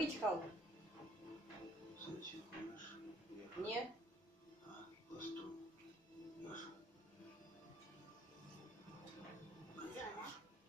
Вычхал? Нет?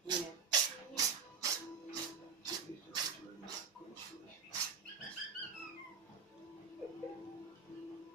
Нет.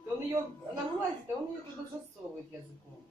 Он ее, она вылазит, а он ее туда засовывает языком.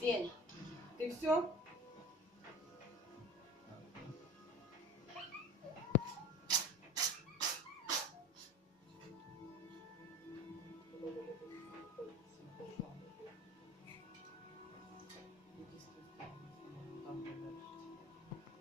Сень, ты все?